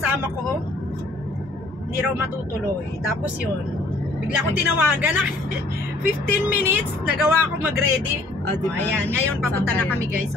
kasama ko, hindi raw matutuloy. Tapos yun, bigla ko tinawagan na 15 minutes, nagawa ako mag-ready. Diba? Ayan, ngayon papunta na kami guys.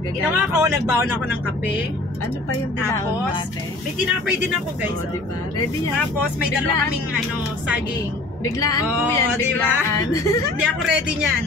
Ginawa ko, nagbaon ako ng kape. Ano pa yung binaon natin? May tinapay din ako guys. Diba? Ready yan. Tapos may dalawa kaming saging. Biglaan po yan, biglaan. Hindi ako ready niyan.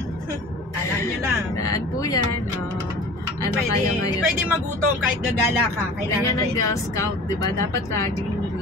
Alam nyo lang. Biglaan po yan. Ano pwede, kaya ngayon? Pwede magutom kahit gagala ka. Kailangan ng Girl Scout, diba? Dapat laging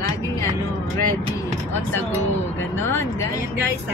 ready, on the go. Ganon, guys. Ayan guys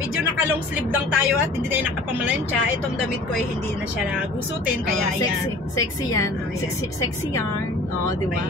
medyo nakalong sleeve lang tayo at hindi tayo nakapamalansya. Itong damit ko hindi na siya nagusutin. Kaya ayan. Sexy yan. Sexy yarn. Diba?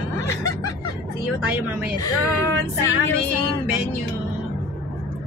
See you tayo mamaya doon sa aming venue.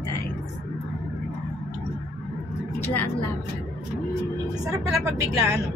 Guys. Bigla ang lapad. Sarap pala pag biglaan,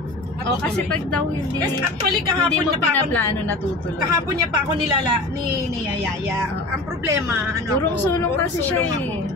kasi pag daw hindi actually kahapon mo niya pa pinaplano natutuloy. Kahapon niya pa ako ni Yaya. Ang problema, urong sulong kasi siya eh.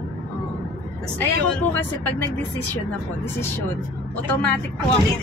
Ay Ayun. ako po kasi pag nag-decision ako, automatic po ako.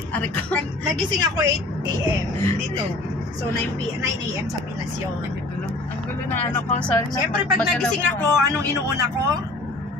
Nagising ako 8 AM dito. So 9 AM sa Pinas yun. Ang gulo na ko. Siyempre pag nagising ako, anong inuuna ko?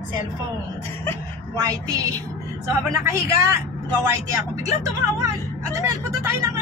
Cellphone. YT. So habang nakahiga, YT ako. Biglang tumawag. Ate Bel, punta tayo ng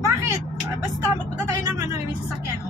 Bakit? Basta magpunta tayo ng may sasakyan.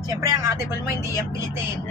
Siyempre ang ate Bel mo hindi yung pilitin.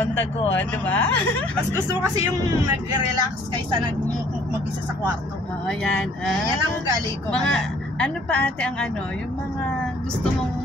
On the go, diba? Mas gusto ko kasi yung nag-relax kaysa mag-isa sa kwarto. Yan. Yan ang ugali ko. Ano pa ate ang yung mga gusto mong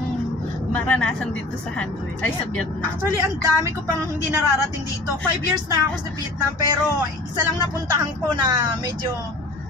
maranasan dito sa Hanoi? Ay, sa Vietnam. Actually, ang dami ko pang hindi nararating dito. 5 years na ako sa Vietnam, pero isa lang napuntahan ko na medyo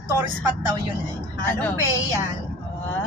tourist spot daw yun eh. Halong Bay, yan.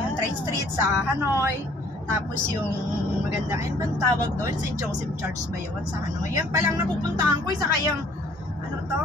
Yung Trade Street sa Hanoi. Tapos yung maganda, ayun bang tawag doon? St. Joseph Church ba yun sa Hanoi? Yan palang napupuntahan ko. Isa kayang, ano to?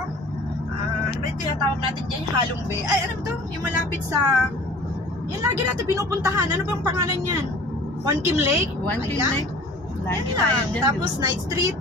Ano ba yung tinatawag natin dyan? Yung Halong Bay. Ay, ano to? Yung malapit sa, yan lagi natin pinupuntahan. Ano bang pangalan yan? One Kim Lake? One Kim Lake? Lagi tayo dyan. Tapos Night Street.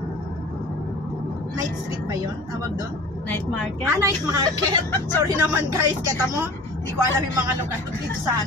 Night Street ba yun? Tawag doon? Night Market? Night Market. Sorry naman guys, kita mo. Hindi ko alam yung mga lugar dito sa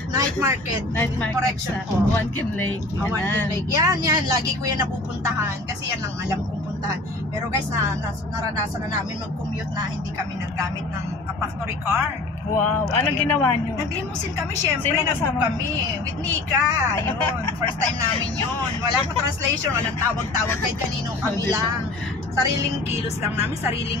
Night Market. Night Market. Correction po. One Kim Lake. One Kim Lake. Yan. Lagi ko yan napupuntahan. Kasi yan lang alam kong puntahan. Pero guys, naranasan na namin mag-commute na hindi kami naggamit ng factory car. Wow. Anong ginawa nyo? Naglimusin kami, syempre. Sino kasama kami. With Nika. Yun. First time namin yun. Wala pa translation. Walang tawag-tawag kahit kanino. Kami lang. Sariling kilos lang namin. Sariling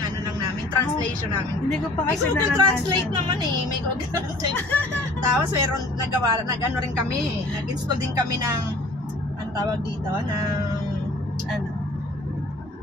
lang namin. Translation namin. Hindi ko pa kasi May Google Translate naman eh. May Google Translate. Tapos meron nag-ano rin kami. Nag-install din kami ng ang tawag dito ng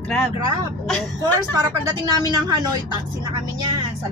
Grab. Of course, para pagdating namin ng Hanoi, taxi na kami niyan sa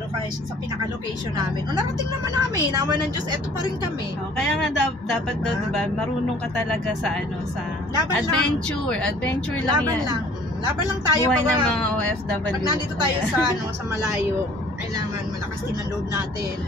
pinaka-location namin. Narating naman namin, nawa ng Diyos, eto pa rin kami. Kaya nga dapat daw, diba, marunong ka talaga sa sa laban adventure. Lang. Adventure lang laban yan. Lang. Laban lang tayo. Buhay ng mga OFW. Pag nandito tayo sa sa malayo, kailangan malakas din ang loob natin.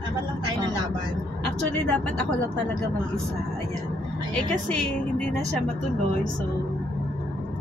Laban lang tayo ng laban. Actually, dapat ako lang talaga mag-isa. Ayan. Kasi hindi na siya matuloy, so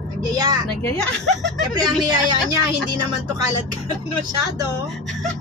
Nagyaya. Siyempre ang niyaya niya, hindi naman to kalat-kalat masyado.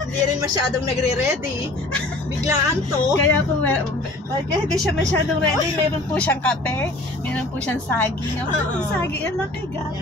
Hindi rin masyadong nagre-ready. Biglaan to. Kaya po, kaya hindi siya masyadong ready. Meron po siyang kape, meron po siyang saging. Saging, yan lang kay God.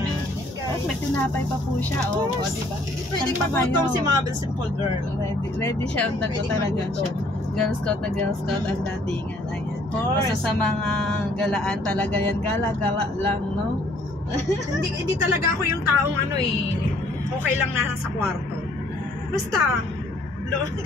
Tapos may tinapay pa po siya. Diba? Pwedeng magutong si Mabel Simple Girl. Ready siya. Ang dago talaga siya. Girl Scout na Girl Scout ang datingan. Ayan. Basta sa mga galaan talaga yan. Gala-gala lang, no? hindi talaga ako yung taong okay lang nasa kwarto. Basta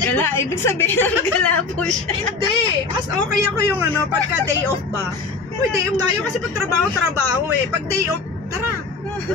gala, ibig sabihin gala po siya. Hindi, mas okay ako yung pagka day off ba. Uy, day off tayo kasi pag trabaho eh. Pag day off, tara.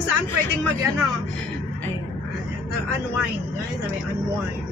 Saan pwedeng unwind. Sabi, unwind.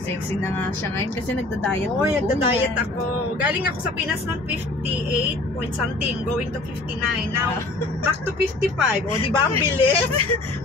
Sexy na nga siya ngayon kasi nagda-diet. Nagda-diet ako. Galing ako sa Pinas ng 58 point something, going to 59. Now, back to 55. O, di ba? Ang bilis.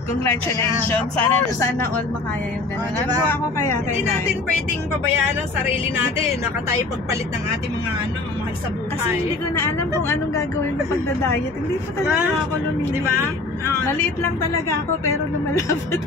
Congratulations. Sana all makaya yung gano'n. Diba? Ako kaya hindi natin pwedeng pabayaan ang sarili natin. Naka tayo pagpalit ng ating mga mahal sa buhay. Kasi hindi ko na alam kung anong gagawin na pagda-diet. Hindi pa talaga ako lumili. Diba? Maliit lang talaga ako pero lumalapad.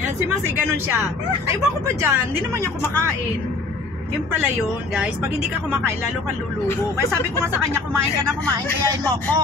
Ayan, si Mas, ganun siya. Ay, iba ko pa dyan. Hindi naman niya kumakain. Yun pala yun, guys. Pag hindi ka kumakain, lalo kang lulugo. Kaya sabi ko nga sa kanya, kumain ka na kumain, kayain mo ako.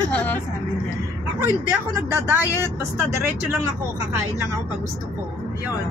Oo, sabi niya. Ako hindi ako nagda-diet. Basta diretso lang ako, kakain lang ako pag gusto ko. Yun.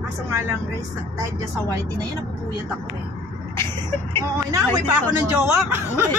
Kaso nga lang, guys, dahil dyan sa whitey na yun, napupuyat ako eh. Oo, inaaway pa ako ng jowa ko.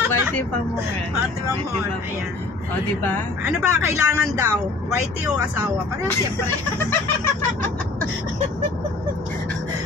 Whitey pa mo. Whitey pa mo. Ayan. O, diba? Ano ba kailangan daw? Whitey o asawa? Parang siyempre.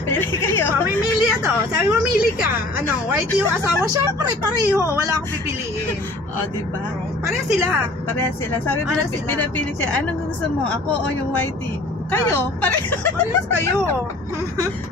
Pili kayo. Mamimili to. Sabi mamili ka. Ano, whitey o asawa? Siyempre, pareho. Wala akong pipiliin. O, diba? Pareho sila. Parehas sila. Sabi, Ano sila? pinapili siya, anong gusto mo? Ako o yung whitey? Kayo, parehas. Parehas kayo.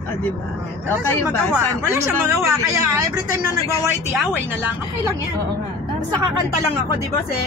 O, diba? Wala O, kayo siyang magawa. ba? Wala Ano siyang bang magawa. pipiliin Kaya mo? every time na nagwa-whitey, away na lang. Okay lang yan. Oo nga. Basta kakanta lang ako, di ba, Se?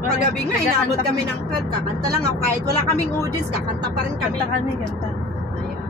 Paggabi nga, inabot kami ng club. Kakanta lang ako. Kahit wala kaming audience, kakanta pa rin kami. Kanta kami, kanta. Ayun.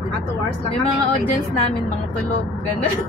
Mga 2 hours lang Yung kami. mga okay audience na namin, mga tulog, gano'n. yun.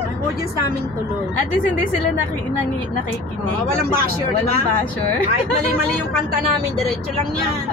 Ang audience namin tulog. At least hindi sila nakikinig. Oo, walang diba? basher, di ba? Walang basher. Kahit mali-mali yung kanta namin, diretso lang yan.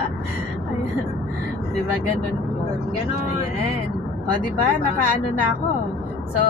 Ayan. Diba, ganun po. Ganon. Ayan. O, diba, Diba? nakaano na ako. So,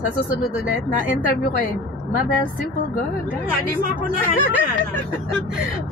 sa susunod ulit, na-interview ko eh. Mabel, simple girl, guys. Lagi mo ako na.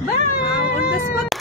Bye! On the spot.